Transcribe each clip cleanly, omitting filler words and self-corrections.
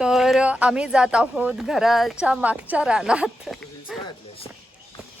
तर आम्ही जात आहोत घराच्या मागच्या रानात.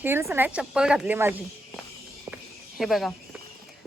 हिल्स नाही, चप्पल घातली माझी. हे बघा,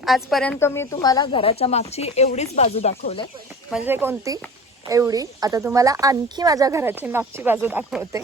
आजपर्यंत मी तुम्हाला घराच्या मागची एवढीच बाजू दाखवली. म्हणजे कोणती? एवढी. आता तुम्हाला आणखी माझ्या घराची मागची बाजू दाखवते.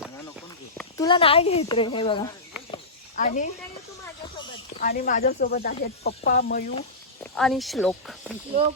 तुला नाही घेत रे. हे बघा, आणि माझ्यासोबत आहेत पप्पा, मयू आणि श्लोक.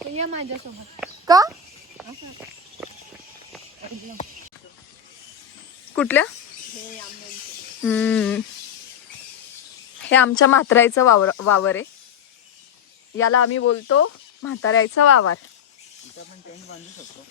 ये माझ्यासोबत. का? कुठल्या? हे आमच्या म्हाताऱ्याचं वावर आहे. याला आम्ही बोलतो म्हाताऱ्याचा वावर.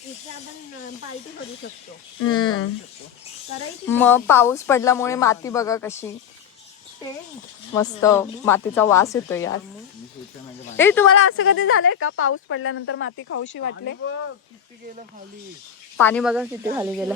इथे आपण पार्टी करू शकतो. मग पाऊस पडल्यामुळे माती बघा कशी मस्त, मातीचा वास येतो यार. ए, तुम्हाला असं कधी झालंय का पाऊस पडल्यानंतर माती खाऊशी वाटले? पाणी बघा किती खाली गेलं.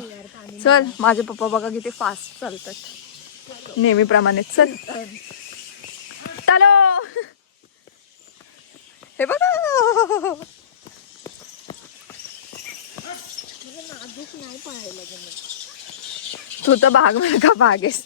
चल, माझे पप्पा बघा किती फास्ट चालतात नेहमीप्रमाणे. चल चालो. हे बघा, तू तर भाग म्हण का भागेस.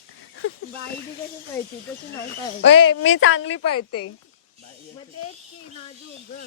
ए, मी चांगली पळते.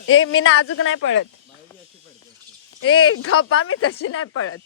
ए, मी नाजूक नाही पळत. ए गप्पा, मी तशी नाही पळत.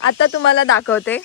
आता तुम्हाला दाखवते.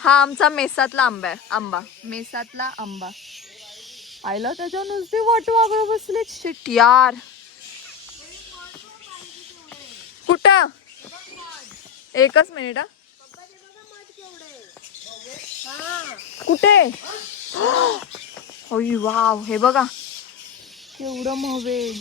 हा आमचा मेसातला आंबा. मेसातला आंबा. आईला त्याच्या नुसती वाटवागळ बसले. शिट यार. कुठं? एकच मिनिट. कुठे? होय, वाव. हे बघा केवढं मवे.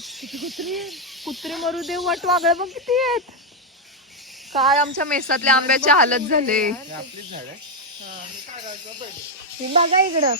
कुत्रे मरू दे. वाटवागळ बघ किती आहेत. काय आमच्या मेसातल्या आंब्याची हालत झाले. बघा इकडं.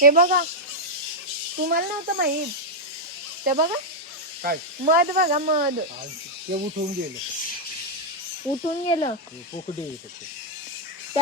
हे बघा, तुम्हाला नव्हतं माहित. ते बघा काय मध बघा, मध ते उठून गेलं.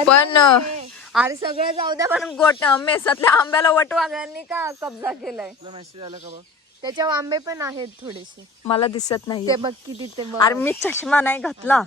पण अरे सगळं जाऊ द्या, पण मेसातल्या आंब्याला वटवाघळ्यांनी का कब्जा केलाय? मेसेज आला का बघ. त्याच्यावर आंबे पण आहेत थोडेसे. मला दिसत नाही. ते बघ किती. ते अरे मी चष्मा नाही घातला.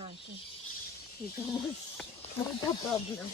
प्रॉब्लेम.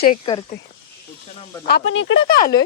चेक करते. आपण इकडे का आलोय?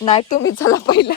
नाही, तुम्ही चला पहिला.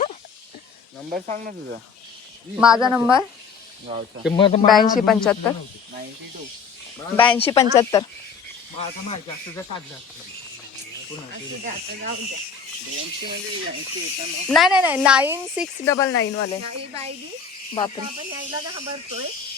नंबर सांग ना तुझा. माझा नंबर 8275. 8275. नाही 9699 वाले. बापरे.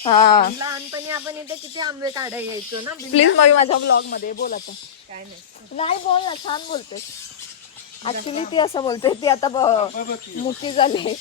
हा, लहानपणी आपण इथे किती आंबे काढायला यायचो ना. प्लीज मग माझ्या ब्लॉग मध्ये बोल आता. काय नाही. नाही, बोल ना, छान बोलते. ऍक्च्युली ती असं बोलते, ती आता मुकी झाली.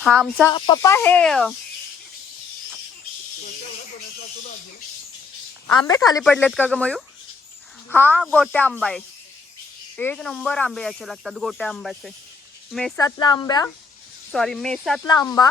हा आमचा पप्पा. हे आंबे खाली पडलेत का ग मयू? हा गोट्या आंबा आहे. एक नंबर आंबे याचे लागतात गोट्या आंब्याचे. मेसातला आंबा,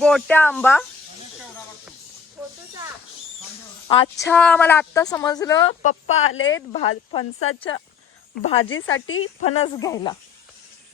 गोट्या आंबा. अच्छा, मला आत्ता समजलं. पप्पा आलेत फणसाच्या भाजीसाठी फणस घ्यायला.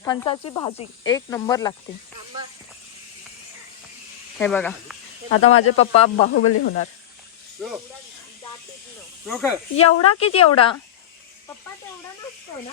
फणसाची भाजी एक नंबर लागते. हे बघा, आता माझे पप्पा बाहुबली होणार. एवढा किती? एवढा पप्पा तेवढा नसतो ना.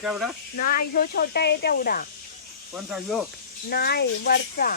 केवढा? नाही, जो छोटा आहे तेवढा. कोणता यो? नाही, वरचा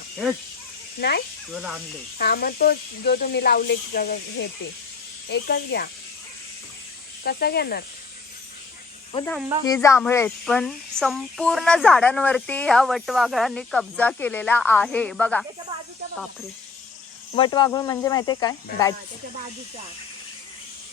नाही. आणले. हा, मग तो जो तुम्ही लावले हे ते एकच घ्या. कसं घेणार? ओ थांबा. ही जांभळे आहेत, पण संपूर्ण झाडांवरती ह्या वटवाघळांनी कब्जा केलेला आहे. बघा, बापरे. वटवाघूळ म्हणजे माहितीये काय? बॅट.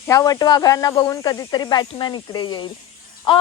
ह्या वटवाघळांना बघून कधीतरी बॅटमॅन इकडे येईल.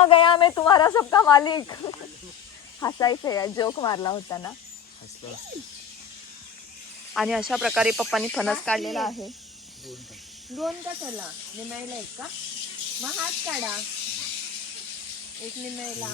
गया मैं तुम्हारा सबका मालिक. हसायचं या, जोक मारला होता ना. आणि अशा प्रकारे पप्पांनी फणस काढलेला आहे. दोन का त्याला निमायला एक का? मग हात काढा. एक निमायला,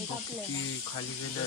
एक आपल्याला. खाली गेलं.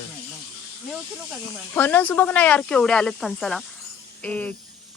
मी उचलू का तुम्हाला? फणस बघ ना यार, केवढे आलेत फणसाला. 1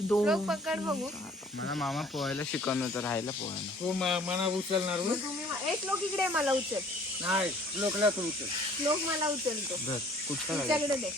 दोन पकड बघू. मला मामा पोहायला शिकवलं होतं, राहायला पोहायला. हो मला उचलणार हो? मग तुम्ही एक लोक इकडे मला उचल. नाही, लोकला तू उचल. लोक मला उचलतो. धर, कुठचा तुमच्याकडे दे.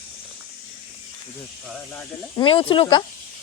लागेल? मी उचलू का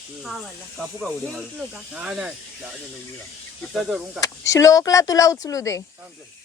हा वाला. कापू का उडी मी मारू? उचलू का? नाही नाही, लागेल उडीला. इथं धरून का? श्लोकला तुला उचलू दे थांब जरा.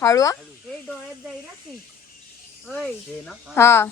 हळू हा. हे डोळ्यात जाईल ना सीट. होय हे ना? हा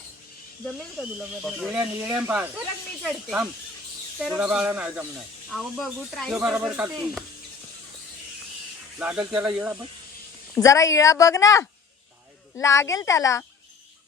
जमेल का तुला बरोबर? येड्यान पार. सरक मी चढते. थांब. तुला बाळा नाही जमणार. अहो बघू ट्राय तो बरोबर काढतो. लागेल त्याला येळा बघ. जरा इळा बघ ना, लागेल त्याला.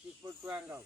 तू अंगाव.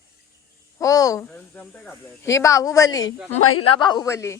हो जमतंय का आपल्याला? ही बाहुबली, महिला बाहुबली.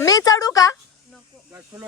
मी चढू का?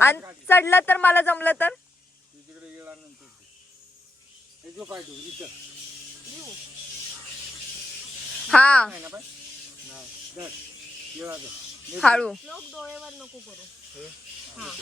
आणि चढलं तर मला जमलं तर? तिकडे येळा नंतर. हे जो पाय तू इथं. हा नाही ना पाय? नाही. धर. येळा धर. हळू. लोक डोळ्यावर नको करू.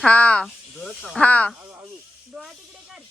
हा हा हळू हळू. डोळा तिकडे कर.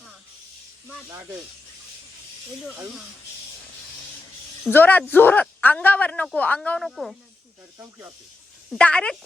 हा मार. लागेल. हे हा. जोरात जोरात, अंगावर नको, अंगावर नको, तर चौकी असते. डायरेक्ट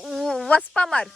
वसपा मार.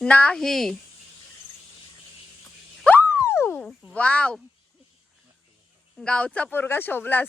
नाही. वाव, गावचा पोरगा शोभलास.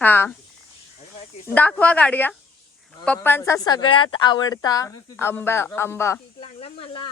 हा दाखवा गाड्या. पप्पांचा सगळ्यात आवडता आंबा. ठीक लागला मला.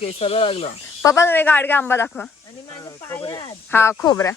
केसाला लागला. पप्पा तुम्ही गाडगा आंबा दाखवा. आणि माझ्या पायात. हा खोबऱ्या.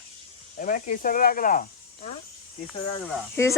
केसाला लागला. हा? केसाला लागला. ही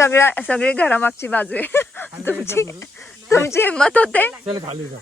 सगळी घरामागची बाजू आहे. तुमची हिंमत होते. चल खाली जा.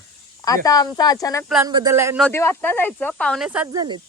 आता आमचा अचानक प्लॅन बदललाय. नदी वाजता जायचं, 6:45 झालेत.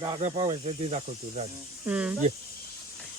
दादा पावायचं ते दाखवतो दादा. ये.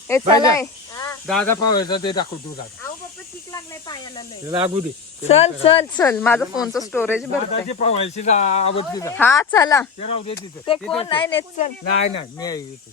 हे चलाय. हा. दादा पावायचं ते दाखवतो दादा. अहो पप्पा ठीक लागलाय पायाला लय. ते लागू दे. चल चल चल, माझं फोनचं स्टोरेज भरतंय. दादाची पावायची आवडती जा. हा चला. ते राहू दे तिथं. ते कोण नाही नेत. चल नाही नाही मी आहे इथे.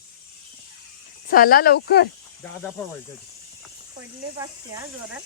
चला लवकर. दादा पावायचं. पडले बसते हा जोरात.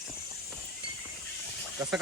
कसं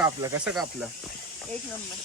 कापलं एक नंबर.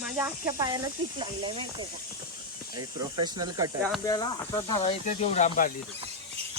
माझ्या अख्ख्या पायाला ठीक लागलाय माहितीये का? Professional cut. त्या आंब्याला हातात धरायचं तेवढं आंबा आली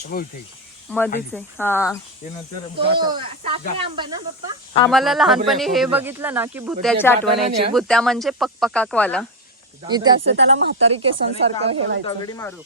बोलते. मधीच आहे. हा ते नंतर तो साखरी आंबा ना पप्पा? आम्हाला लहानपणी हे बघितलं ना की भुत्याची आठवण यायची. भुत्या म्हणजे पकपकाकवाला. इथे असं त्याला म्हातारी केसांसारखं हे व्हायचं. दगडी मारू.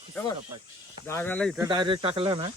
दादाला इथं डायरेक्ट टाकलं ना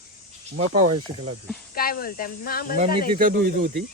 मग पावायला शिकला तू. काय बोलताय मग आम्हाला मग मी करायचं? तिथं धुईत होती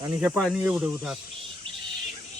आणि हे पाणी एवढं होतं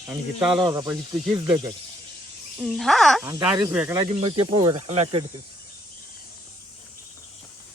आणि हे ताला होता पण तिचीच दगड हा आणि डायरेक्ट फेकला की मग ते पोहत आला कडे.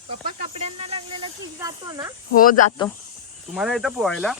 पप्पा कपड्यांना लागलेला ठीक जातो ना? हो जातो. तुम्हाला येतं पोहायला?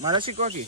मला शिकवा की.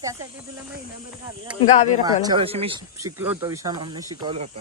त्यासाठी तुला महिनाभर गावी गावी मागच्या राहिला. वर्षी मी शिकलो होतो, विशाल मामने शिकवलं होतं.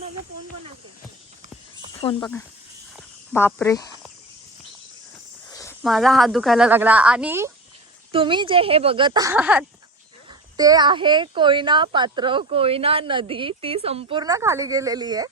माझा फोन कोणाचा? फोन बघा. बापरे, माझा हात दुखायला लागला. आणि तुम्ही जे हे बघत आहात ते आहे कोयना पात्र. कोयना नदी ती संपूर्ण खाली गेलेली आहे.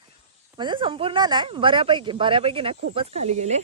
म्हणजे संपूर्ण नाही, बऱ्यापैकी नाही, खूपच खाली गेले.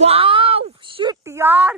वाव शिट यार,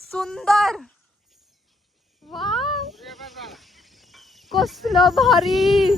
सुंदर. वाव कसलं भारी.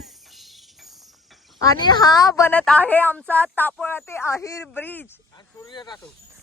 आणि हा बनत आहे आमचा तापोळा ते अहिर ब्रिज.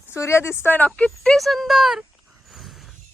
सूर्य दिसतोय ना, किती सुंदर.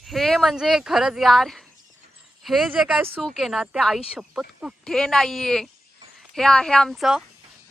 हे म्हणजे खरंच यार, हे जे काय सुख आहे ना ते आई शपथ कुठे नाहीये. हे आहे आमचं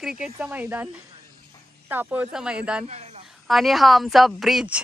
क्रिकेटचं मैदान, तापोळचं मैदान, आणि हा आमचा ब्रिज.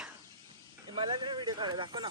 मला जरा व्हिडिओ काढा दाखव ना.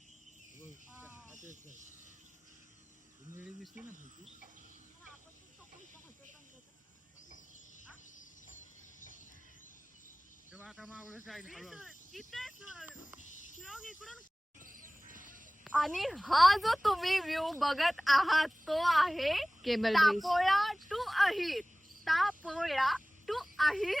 आणि हा जो तुम्ही व्ह्यू बघत आहात तो आहे cable Tapola to Ahir. Tapola to Ahir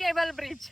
cable bridge.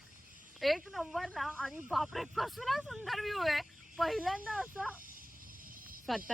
एक नंबर ना. आणि बापरे कसला सुंदर व्ह्यू आहे. पहिल्यांदा असं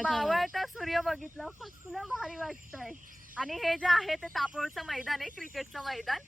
मावळता सूर्य बघितलं, कसलं भारी वाटतंय. आणि हे जे आहे ते तापोळचं मैदान आहे, क्रिकेटचं मैदान.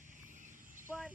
पण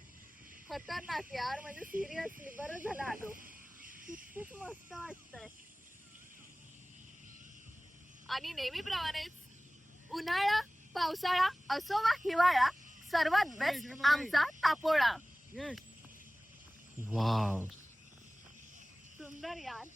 खतरनाक यार, म्हणजे सिरियसली बरं झालं आलो. कितीच मस्त वाटतंय. आणि नेहमीप्रमाणेच उन्हाळा पावसाळा असो वा हिवाळा, सर्वात बेस्ट आमचा तापोळा. वाव. सुंदर यार,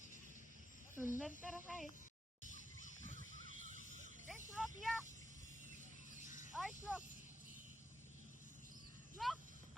सुंदर तर आहे.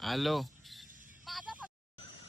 आलो.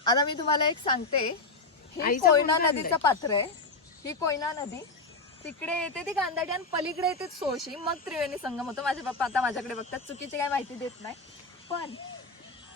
आता मी तुम्हाला एक सांगते, ही आईचा कोयना फोन काढलाय. नदीचं पात्र आहे. ही कोयना नदी तिकडे येते ती गांधाडी आणि पलीकडे येते सोळशी, मग त्रिवेणी संगम होतो. माझे पप्पा आता माझ्याकडे बघतात, चुकीची काही माहिती देत नाही. पण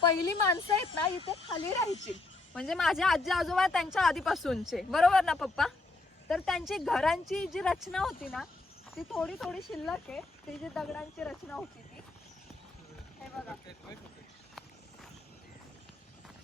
पहिली माणसं आहेत ना इथे खाली राहायची, म्हणजे माझे आजी आजोबा त्यांच्या आधीपासूनचे, बरोबर ना पप्पा? तर त्यांची घरांची जी रचना होती ना ती थोडी थोडी शिल्लक आहे. ती जी दगडांची रचना होती ती, हे बघा,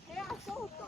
हे असं होतं.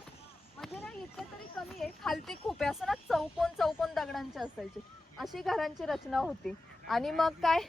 म्हणजे ना इथे तरी कमी आहे, खालती खूप आहे. असं ना चौकोन चौकोन दगडांचे असायचे, अशी घरांची रचना होती. आणि मग काय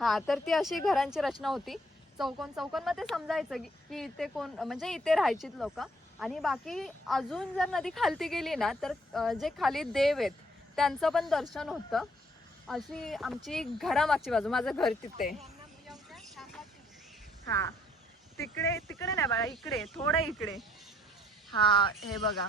हा, तर ती अशी घरांची रचना होती, चौकोन चौकोन. मग ते समजायचं की इथे कोण, म्हणजे इथे राहायचीत लोक. आणि बाकी अजून जर नदी खालती गेली ना तर जे खाली देव आहेत त्यांचं पण दर्शन होतं. अशी आमची घरामागची बाजू, माझं घर तिथे. हा, तिकडे तिकडे नाही बघा, इकडे थोडं इकडे. हा, हे बघा,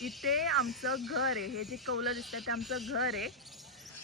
इथे आमचं घर आहे. हे जे कौलं दिसतं ते आमचं घर आहे.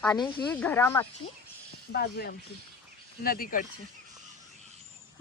आणि ही घरामागची बाजू आहे आमची नदीकडची.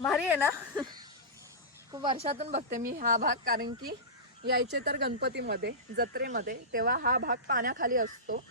भारी आहे ना. खूप वर्षातून बघते मी हा भाग, कारण की यायचे तर गणपतीमध्ये, जत्रेमध्ये, तेव्हा हा भाग पाण्याखाली असतो.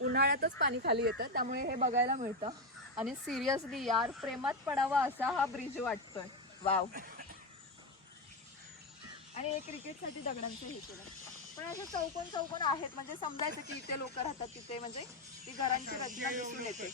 उन्हाळ्यातच पाणी खाली येतं, त्यामुळे हे बघायला मिळतं. आणि सिरियसली यार, प्रेमात पडावा असा हा ब्रिज वाटतोय. वाव. आणि हे क्रिकेटसाठी दगडांचं हे केलं. पण असे चौकोन चौकोन आहेत, म्हणजे समजायचं की इथे लोक राहतात, तिथे म्हणजे ती घरांची रचना दिसून येते.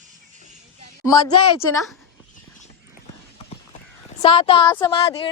मजा यायची ना. साता समाधी,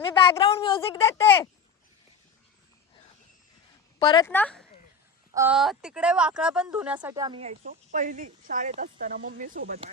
मी बॅकग्राऊंड म्युझिक देते. परत ना तिकडे वाकळा पण धुण्यासाठी आम्ही यायचो पहिली शाळेत असताना मम्मी सोबत.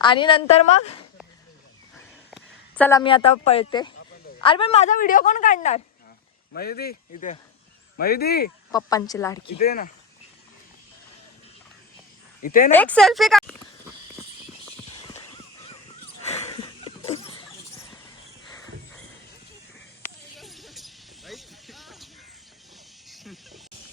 आणि नंतर मग चला मी आता पळते. अरे पण माझा व्हिडिओ कोण काढणार? मयुदी इथे, मयुदी पप्पांची लाडकी. इथे ना, इथे ना. एक सेल्फी का?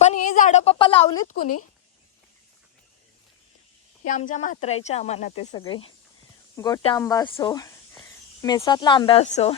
पण ही झाडं पप्पा लावलीत कुणी? ही आमच्या म्हाताऱ्याच्या अमानत आहे सगळी. गोट्या आंबा असो, मेसातला आंबा असो.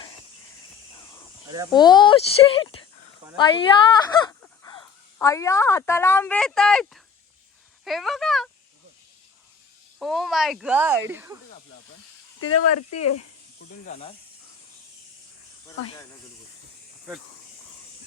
ओ शिट, अय्या अय्या, हाताला आंबे येत आहेत. हे बघा. ओ माय गॉड, तिथे वरती आहे. कुठून जाणार?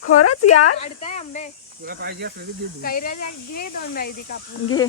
खरंच यार. काढताय आंबे, तुला पाहिजे असलं तर दे. कैऱ्या घे, 2 मैदी कापून घे.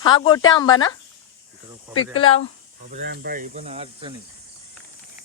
हा गोट्या आंबा ना, पिकलाव पण अडचण आहे.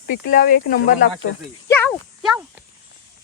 पिकल्यावर एक नंबर तेव्हा लागतो. माशाचं आहे. याव याव,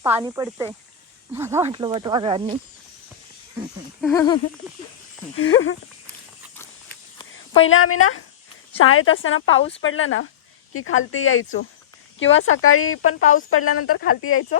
पाणी पडते. मला वाटलं वटवाघळांनी. पहिला आम्ही ना शाळेत असताना पाऊस पडला ना की खालती यायचो, किंवा सकाळी पण पाऊस पडल्यानंतर खालती यायचो,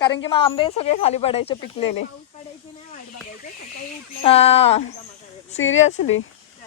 कारण की मग आंबे सगळे खाली पडायचे पिकलेले. पाऊस पडायची नाही वाट बघायचं, सकाळी उठलं हा, सिरियसली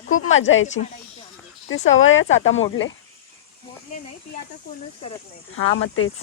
खूप मजा यायची. पडायचे आंबे. ती सवयच आता मोडले. मोडले नाही, ती आता कोणच करत नाही. हा मग तेच.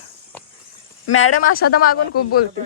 मॅडम अशा तर मागून खूप बोलते.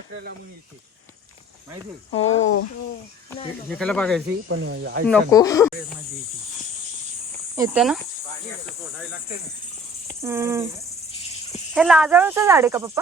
माहिती हो, हे कला बघायची पण नको येते ना. हे लाजाळूचं झाड आहे का पप्पा?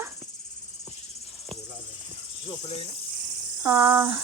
हा,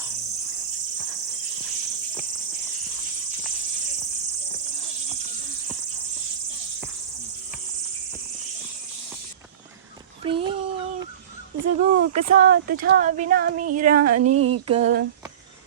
प्रिय जगू कसा तुझ्या विना मी राणी क,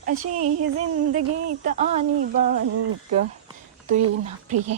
अशी ही जिंदगी त आनी बानी क, तू ये ना प्रिय.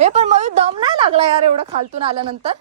हे पण मग दम नाही लागला यार एवढं खालतून आल्यानंतर.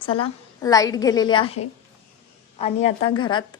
चला, लाईट गेलेली आहे आणि आता घरात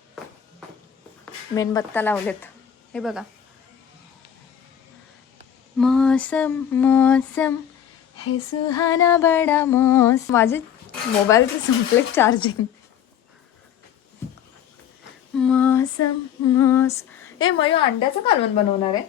मेणबत्त्या लावलेत. हे बघा. मौसम मौसम हे सुहाना बडा मौसम. माझे मोबाईलचे संपले चार्जिंग. मौसम मौसम. ए मयू अंड्याचं कालवण बनवणार आहे.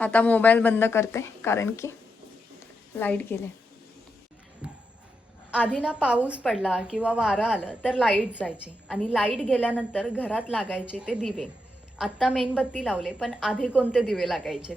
आता मोबाईल बंद करते कारण की लाईट गेले. आधी ना पाऊस पडला किंवा वारं आलं तर लाईट जायची आणि लाईट गेल्यानंतर घरात लागायचे ते दिवे. आत्ता मेणबत्ती लावले पण आधी कोणते दिवे लागायचे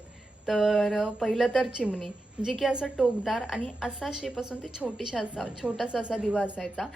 तर पहिलं तर चिमणी जी की असं टोकदार आणि असा शेप असून ती छोटासा असा दिवा असायचा.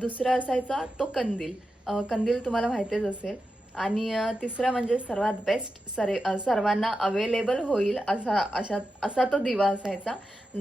दुसरा असायचा तो कंदील. कंदील तुम्हाला माहितीच असेल. आणि तिसरा म्हणजे सर्वात बेस्ट सर्वांना अवेलेबल होईल असा तो दिवा असायचा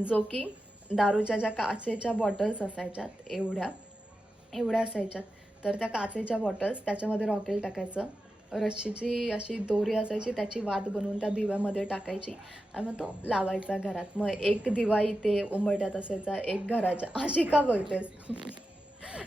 जो की दारूच्या ज्या काचेच्या बॉटल्स असायच्यात एवढ्या असायच्यात तर त्या काचेच्या बॉटल्स त्याच्यामध्ये रॉकेल टाकायचं. रस्सीची अशी दोरी असायची त्याची वात बनवून त्या दिव्यामध्ये टाकायची आणि मग तो लावायचा घरात. मग एक दिवा इथे उंबरट्यात असायचा एक घराच्या. अशी का बघतेस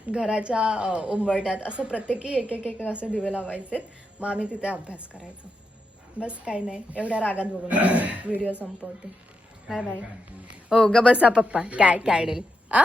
घराच्या उंबरट्यात असं प्रत्येकी एक असे दिवे लावायचे. मग आम्ही तिथे अभ्यास करायचो. बस काही नाही. एवढ्या रागात बघून व्हिडिओ संपवते. Bye bye. हो ग बसा पप्पा. काय काढेल आ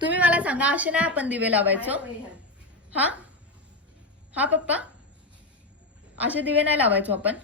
तुम्ही मला सांगा. असे नाही आपण दिवे लावायचो. हा हा पप्पा असे दिवे नाही लावायचो आपण.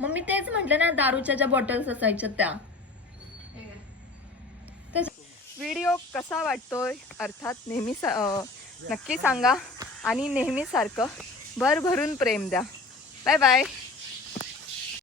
मग मी तेच म्हटलं ना दारूच्या ज्या बॉटल्स असायच्या त्या. व्हिडिओ कसा वाटतोय अर्थात नेहमी नक्की सांगा आणि नेहमीसारखं भरभरून प्रेम द्या. Bye bye.